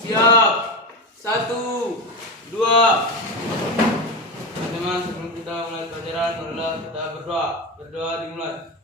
Siap. 1, 2. Teman-teman, sebelum kita mulai pelajaran, marilah kita berdoa. Berdoa dimulai.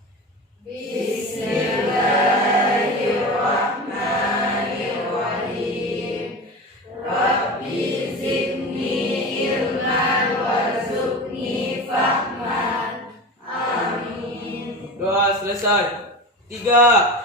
Bismillahirrahmanirrahim. Rabbi zidni ilman warzuqni fahman. Amin. Doa selesai. 3.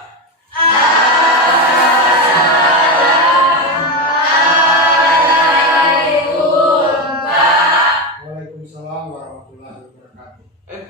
Waalaikumsalam warahmatullahi wabarakatuh. 4.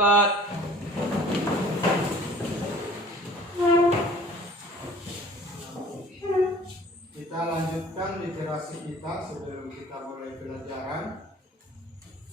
Kita lanjutkan literasi kita sebelum kita mulai pelajaran,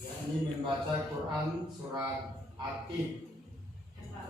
yakni membaca Quran surat Atik.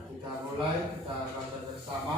Kita mulai, kita baca bersama.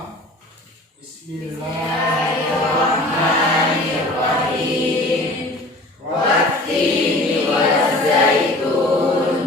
Bismillahirrahmanirrahim. Wattini wazzaitun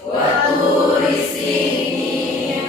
wa turi sinin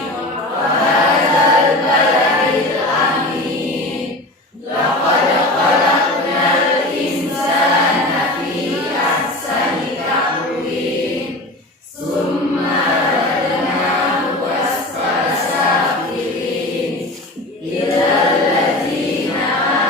wa hadzal baladil amin. Laqad khalaqnal insana fi ahsani taqwim. Summa radadnahu asfala safilin. Illal ladzina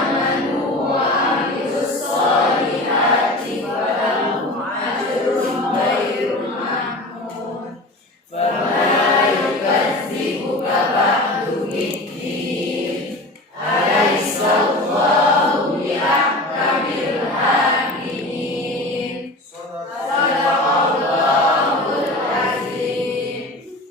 amanu wa amilus solihati falahum ajrun ghairu mamnun. Fama yukadzibuka ba'du biddin. Alaysa Allahu biahkamil hakimin. Sadaqallahul azim.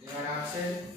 Dengan absen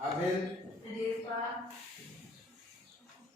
Abil, Hadir Pak.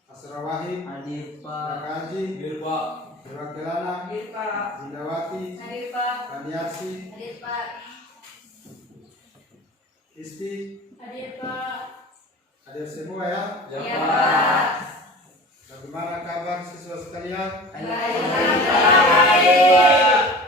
Asrawahid, Hadir Rakaji, Hadir Pak. Duragilana, Hadir Pak. Zindawati, Hadir Pak. Kaniasi, Hadir Pak. Isti. Hadir Pak. Hadir semua ya. Iya Pak. Bagaimana kabar siswa sekalian? Baik.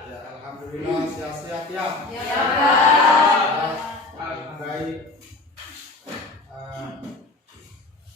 Ya, alhamdulillah sehat-sehat ya. Ya Pak. Baik.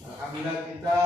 Alhamdulillah kita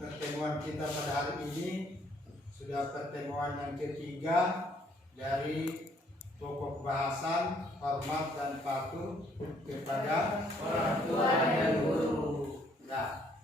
pertemuan kita pada hari ini sudah pertemuan yang ketiga dari pokok bahasan hormat dan patuh kepada orang tua dan guru. Nah,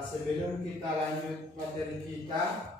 sebelum kita lanjut materi kita,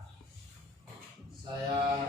saya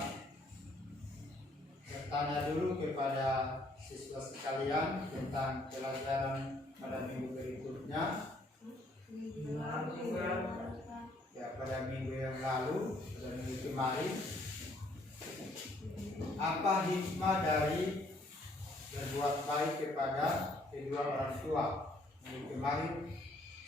bertanya dulu kepada siswa sekalian tentang pelajaran pada minggu berikutnya. Ya, pada minggu yang lalu, pada minggu kemarin, apa hikmah dari berbuat baik kepada kedua orang tua? Minggu kemarin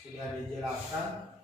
sudah dijelaskan,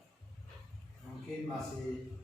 mungkin masih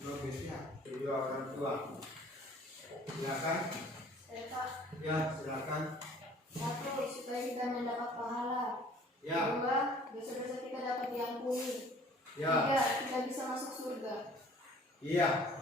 belum bisa kedua orang tua. Silakan. Ya, silakan. 1. Supaya kita mendapat pahala. Ya, 2. Dosa-dosa kita dapat diampuni. ya, 3. Kita bisa masuk surga. iya,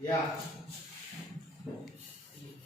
ya.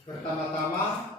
Pertama-tama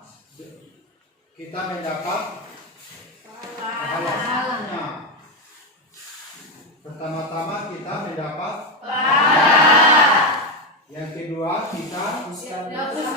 kita mendapat pahalanya. Pertama-tama kita mendapat yang kedua kita dosa-dosa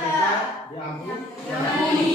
kita diampuni.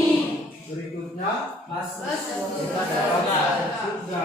Berikutnya kita dapat masuk surga.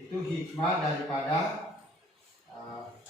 Itu hikmah daripada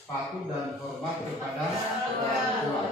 patuh dan hormat kepada orang tua.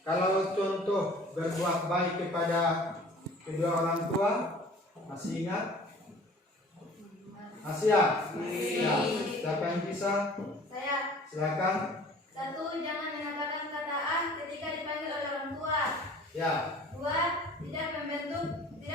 Kalau contoh berbuat baik kepada kedua orang tua, masih ingat? Masih ya? Ya. Siapa yang bisa? Saya. Silakan. 1. Jangan mengatakan kataan ketika dipanggil oleh orang tua. Ya. 2. Tidak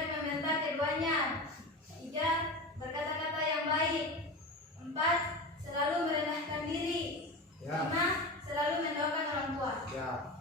membentak keduanya. 3. Berkata-kata yang baik. 4. Selalu merendahkan diri. Ya. 5. Selalu mendoakan orang tua. Ya.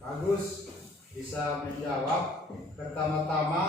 Bagus, bisa menjawab. Pertama-tama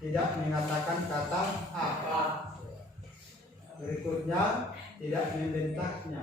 tidak mengatakan kata apa. berikutnya tidak membentaknya.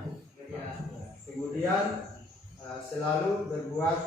Kemudian selalu berbuat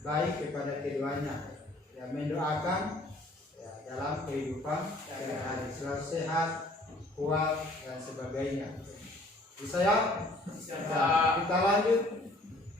baik kepada keduanya, ya, mendoakan ya, dalam kehidupan sehari-hari selalu sehat, kuat dan sebagainya. Bisa ya? Nah, kita lanjut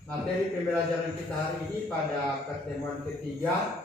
materi pembelajaran kita hari ini pada pertemuan ketiga,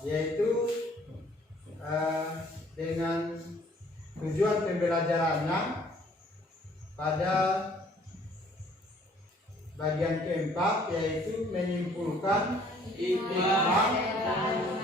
yaitu dengan tujuan pembelajarannya pada bagian keempat, yaitu menyimpulkan hikmah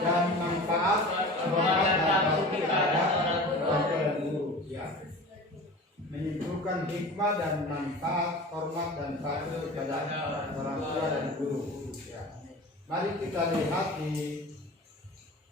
dan manfaat hormat dan bakti kepada orang tua dan guru. Ya. Menyimpulkan hikmah dan manfaat hormat dan bakti kepada orang tua dan guru. Ya. Mari kita lihat di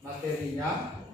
materinya.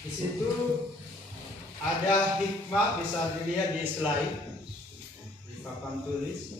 Di situ ada hikmah, bisa dilihat di slide di papan tulis.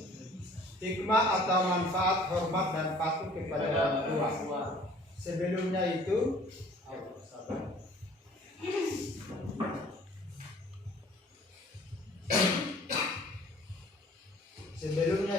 Hikmah atau manfaat hormat dan patuh kepada orang tua. Sebelumnya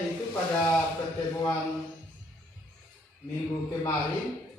itu pada pertemuan minggu kemarin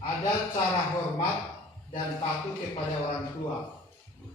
ada cara hormat dan patuh kepada orang tua.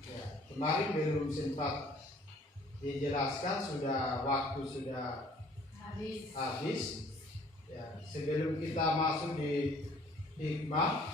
Ya, kemarin belum sempat dijelaskan, waktu sudah habis. Ya, sebelum kita masuk di hikmah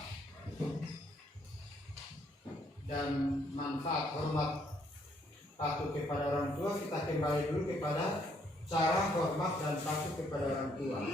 dan manfaat hormat patuh kepada orang tua, kita kembali dulu kepada cara hormat dan patuh kepada orang tua.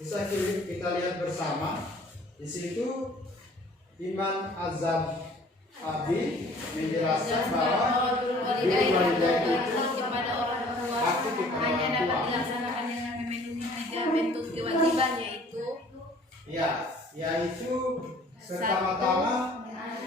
Bisa kita lihat bersama di situ. Iman Azam Abi menjelaskan bahwa kepada orang tua bakti kepada hanya orang dapat tua. dilaksanakan dengan memenuhi 3 bentuk kewajiban, yaitu pertama-tama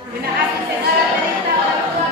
menaati segala perintah orang tua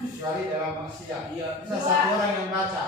kecuali dalam maksiat. Bisa satu orang yang baca.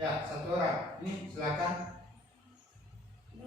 Ya, satu orang. Ini silakan. 2.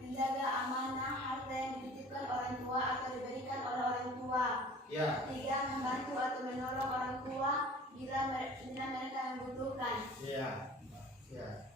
Menjaga amanah harta yang dititipkan orang tua atau diberikan oleh orang tua. Ya. 3. Membantu atau menolong orang tua bila mereka membutuhkan. Ya.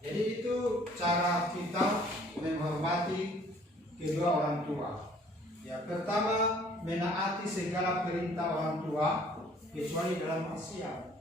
Jadi itu cara kita menghormati kedua orang tua. Ya, pertama, menaati segala perintah orang tua kecuali dalam maksiat.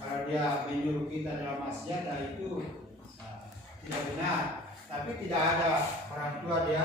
Kalau dia menyuruh kita dalam maksiat, itu tidak benar. Tapi tidak ada orang tua dia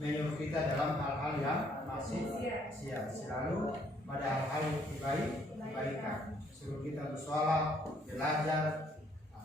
menyuruh kita dalam hal-hal yang maksiat. Selalu pada hal-hal yang kebaikan. Suruh kita bersolat, belajar.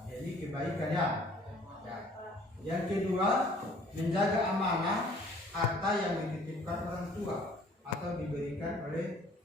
Jadi kebaikan ya. Yang kedua, menjaga amanah harta yang dititipkan orang tua atau diberikan oleh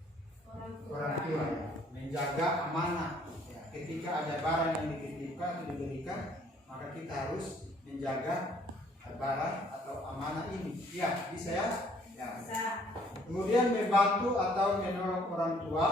orang tua. Menjaga amanah. Ketika ada barang yang dititipkan atau diberikan, maka kita harus menjaga barang atau amanah ini. Ya, bisa ya? Ya. Kemudian membantu atau menolong orang tua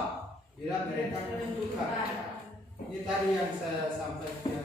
bila mereka membutuhkan. Ini tadi yang saya sampaikan,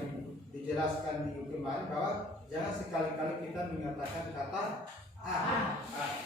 dijelaskan minggu kemarin, bahwa jangan sekali-kali kita mengatakan kata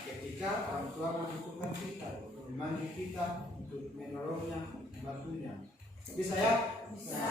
ketika orang tua membutuhkan kita, memanggil kita untuk menolongnya, membantunya. Bisa ya? Bisa.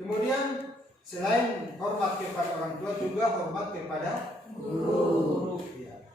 Kemudian selain hormat kepada orang tua, juga hormat kepada guru. Ya.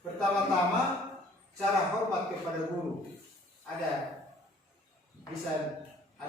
Pertama-tama, cara hormat kepada guru. Ada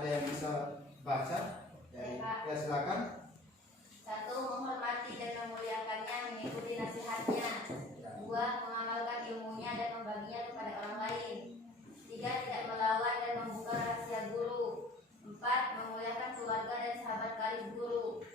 yang bisa baca? Ya, silakan. 1. Menghormati dan memuliakannya, mengikuti nasihatnya. 2. Mengamalkan ilmunya dan membaginya kepada orang lain. 3. Tidak melawan dan membuka rahasia guru. 4. Memuliakan keluarga dan sahabat karib guru.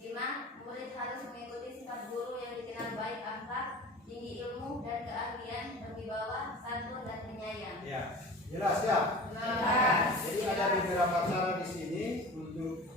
5. Murid harus mengikuti sifat guru yang dikenal baik akhlak, tinggi ilmu dan keahlian, berwibawa, santun dan penyayang. Ya, jelas ya. Jelas. Jadi ada beberapa cara di sini untuk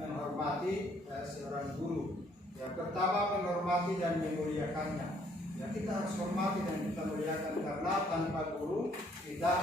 menghormati seorang guru. Yang pertama, menghormati dan memuliakannya. Ya, kita harus hormati dan kita muliakan. Karena apa? tanpa guru kita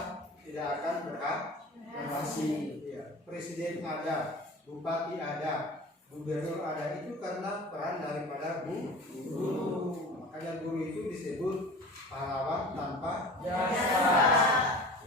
tidak akan berhasil. Ya. Presiden ada, bupati ada, gubernur ada, itu karena peran daripada guru. Makanya guru itu disebut pahlawan tanpa jasa.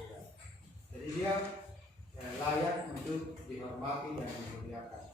Ya. Jadi dia layak untuk dihormati dan dimuliakan.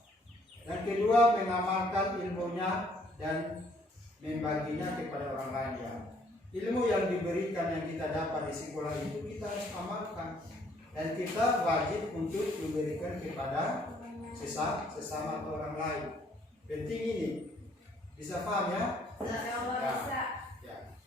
Dan kedua, mengamalkan ilmunya dan membaginya kepada orang lain. Ya. Ilmu yang diberikan, yang kita dapat di sekolah itu kita harus amalkan, dan kita wajib untuk memberikan kepada sesama atau orang lain. Penting ini, bisa paham ya? Ya.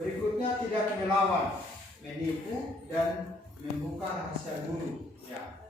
Berikutnya, tidak melawan, menipu dan membuka rahasia guru. Ya.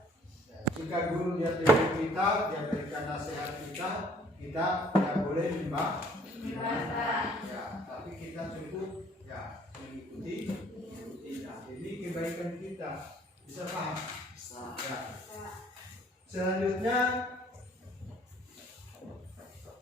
Jika guru dia tegur kita, dia berikan nasihat kita tidak boleh membantah. Ya, tapi kita cukup mengikutinya. Ini kebaikan kita. Bisa paham? Ya. Selanjutnya,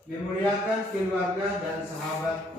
memuliakan keluarga dan sahabat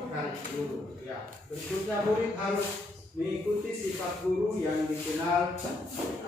guru. Ya. Berikutnya, murid harus mengikuti sifat guru yang dikenal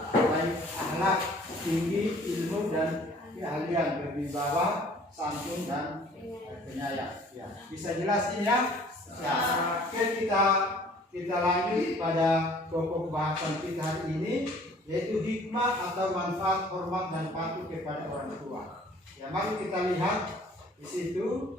baik akhlak tinggi, ilmu dan keahlian, berwibawa, santun dan penyayang. Ya. Bisa jelasin ya? Ya. Oke, kita lanjut pada pokok bahasan kita hari ini, yaitu hikmah atau manfaat hormat dan patuh kepada orang tua. Ya, mari kita lihat di situ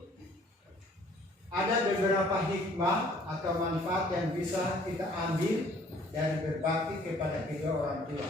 ada beberapa hikmah atau manfaat yang bisa kita ambil dari berbakti kepada kedua orang tua.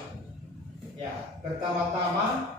Ya, pertama-tama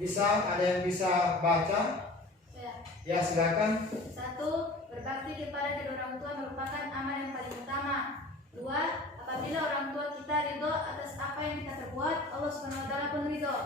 ada yang bisa baca? Ya, silakan. 1. Berbakti kepada kedua orang tua merupakan amal yang paling utama. 2. Apabila orang tua kita ridho atas apa yang kita perbuat, Allah SWT pun ridho.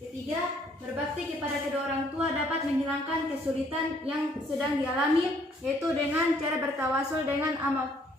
3. Berbakti kepada kedua orang tua dapat menghilangkan kesulitan yang sedang dialami, yaitu dengan cara bertawasul dengan amal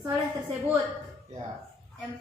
soleh tersebut. Ya. 4.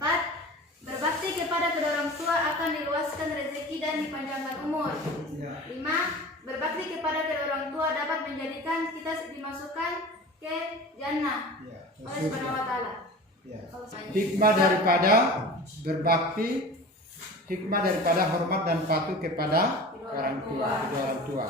Berbakti kepada kedua orang tua akan diluaskan rezeki dan dipanjangkan umur. 5. Berbakti kepada kedua orang tua dapat menjadikan kita dimasukkan ke jannah oleh Subhanahu wa Ta'ala. Hikmah daripada berbakti, hikmah daripada hormat dan patuh kepada kedua orang tua.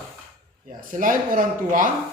Ya, selain orang tua,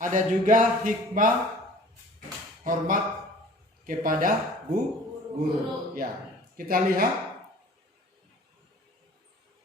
ada juga hikmah hormat kepada guru. Ya, kita lihat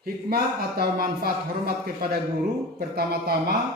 hikmah atau manfaat hormat kepada guru. Pertama-tama,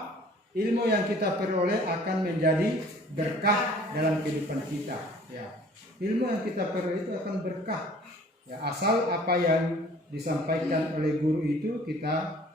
ilmu yang kita peroleh akan menjadi berkah dalam kehidupan kita. Ya, ilmu yang kita peroleh itu akan berkah. Ya, asal apa yang disampaikan oleh guru itu kita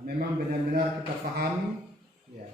memang benar-benar kita pahami. Ya.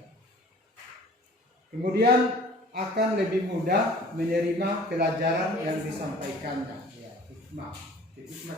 Kemudian akan lebih mudah menerima pelajaran yang disampaikannya. Ya, hikmah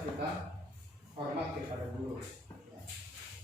kita hormat kepada guru. Ya.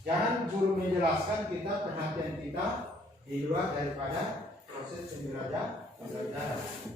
Jangan guru menjelaskan, kita perhatian kita di luar daripada proses pembelajaran.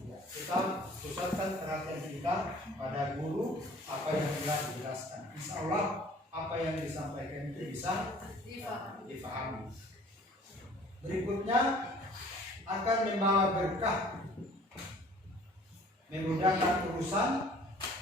Ya. Kita pusatkan perhatian kita pada guru, apa yang telah dijelaskan. Insya Allah apa yang disampaikan itu bisa difahami. Berikutnya akan membawa berkah, memudahkan urusan,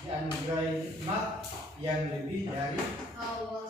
dianugerahi nikmat yang lebih dari Allah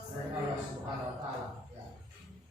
Subhanahu wa Ta'ala. Ya.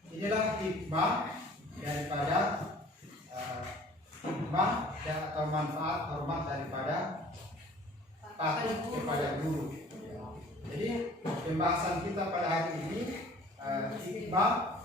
Inilah hikmah daripada hikmah dan atau manfaat hormat daripada patuh kepada guru. Ya. Jadi pembahasan kita pada hari ini hikmah,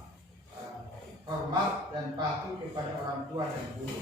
hormat dan patuh kepada orang tua dan guru.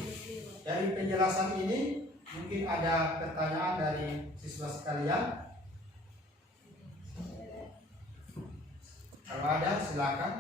Dari penjelasan ini mungkin ada pertanyaan dari siswa sekalian. Kalau ada, silakan.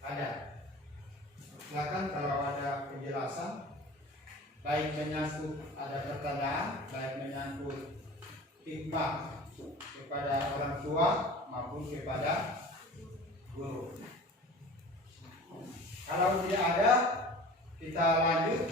Ada. Silakan kalau ada penjelasan, baik menyangkut ada pertanyaan, baik menyangkut hikmah kepada orang tua maupun kepada guru. Kalau tidak ada, kita lanjut.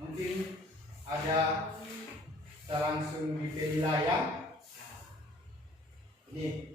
Mungkin ada, kita langsung di penilaian. Ini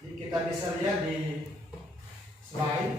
kita bisa lihat di slide.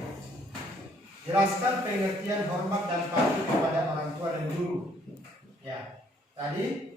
Jelaskan pengertian hormat dan patuh kepada Ya, tadi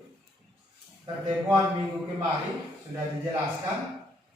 pertemuan minggu kemarin sudah dijelaskan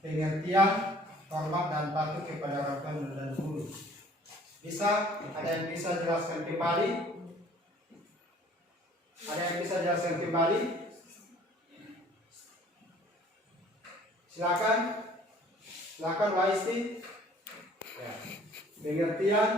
pengertian hormat dan patuh kepada orang tua dan guru. Bisa ada yang bisa jelaskan kembali? Ada yang bisa jelaskan kembali? Silakan, silakan Waisti. Ya. Pengertian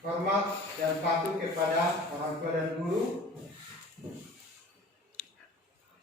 hormat dan patuh kepada orang tua dan guru.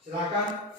Silakan.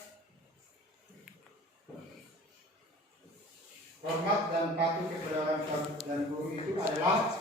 Hormat dan patuh kepada orang tua dan guru itu adalah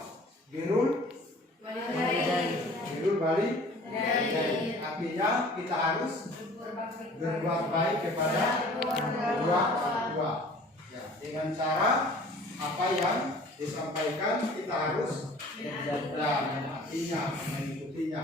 birrul balik. Artinya kita harus berbuat baik kepada kedua orang tua. Ya, dengan cara apa yang disampaikan kita harus artinya mengikutinya.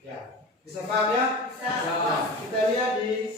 Ya, bisa paham ya? Nah, kita lihat di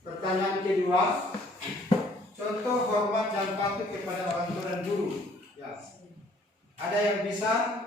pertanyaan kedua. Contoh hormat dan patuh kepada orang tua dan guru. Ya. Ada yang bisa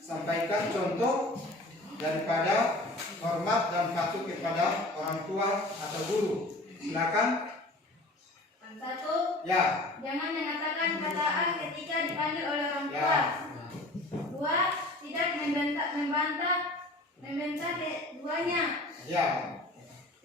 sampaikan contoh daripada hormat dan patuh kepada orang tua atau guru? Silakan. 1. Ya. Jangan mengatakan kata A ketika dipanggil oleh orang tua. Ya. 2. Tidak membantah keduanya. Ya.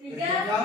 3. Berikutnya.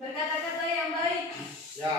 Berkata-kata yang baik. Ya.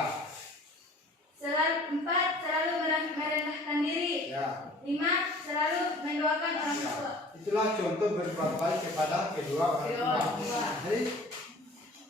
4. Selalu merendahkan diri. Ya. 5. Selalu mendoakan orang tua. Itulah contoh berbuat baik kepada kedua orang tua. Jadi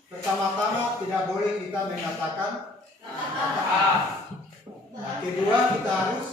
pertama-tama tidak boleh kita mengatakan kata A. Nah, kedua kita harus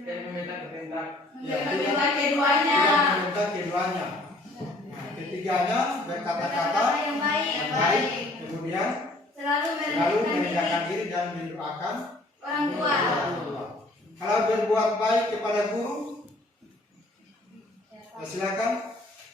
Dan meminta perintah. ya, Meminta keduanya. tidak meminta keduanya. Nah, ketiganya berkata-kata yang baik. yang baik. Kemudian Selalu lalu merendahkan diri. merendahkan diri dan mendoakan Orang tua. orang tua. Kalau berbuat baik kepada guru, ya, silakan.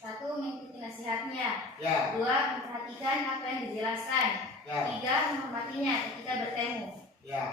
1. Mengikuti nasihatnya. Ya, 2. Memperhatikan apa yang dijelaskan. ya, 3. Menghormatinya ketika bertemu. ya.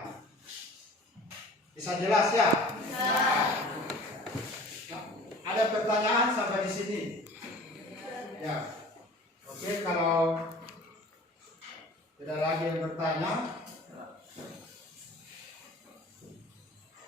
Bisa jelas ya? Ada pertanyaan sampai di sini? Ya. Oke, kalau tidak lagi yang bertanya,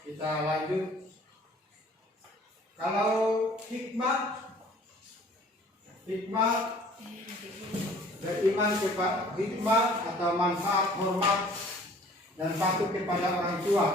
kita lanjut. Kalau hikmah beriman kepada hikmah atau manfaat hormat dan patuh kepada orang tua.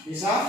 Bisa?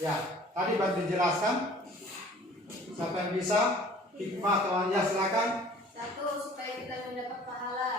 Ya, tadi baru dijelaskan. Siapa yang bisa? Hikmah atau ya, silakan. 1. Supaya kita mendapat pahala.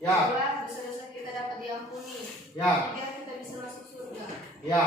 Ya, 2. Dosa-dosa kita dapat diampuni. ya, 3. Kita bisa masuk surga. ya,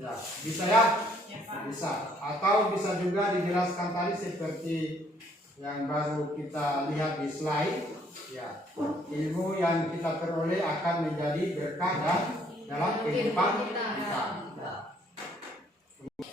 ya. Bisa ya? Bisa. Atau bisa juga dijelaskan tadi seperti yang baru kita lihat di slide. Ya, ilmu yang kita peroleh akan menjadi berkah dan dalam kehidupan kita. Ya.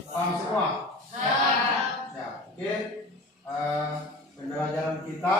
Paham semua? Ya, oke. Pembelajaran kita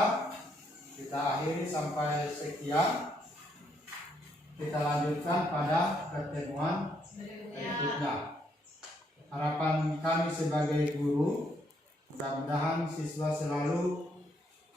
akhiri sampai sekian. Kita lanjutkan pada pertemuan berikutnya. Harapan kami sebagai guru, mudah-mudahan siswa selalu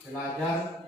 belajar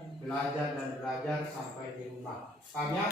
dan belajar sampai di rumah. Paham ya?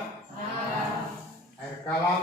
Akhir kalam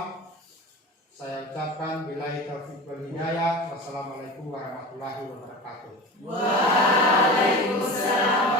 saya ucapkan billahi taufiq wal hidayah. Wassalamualaikum warahmatullahi wabarakatuh. Waalaikumsalam.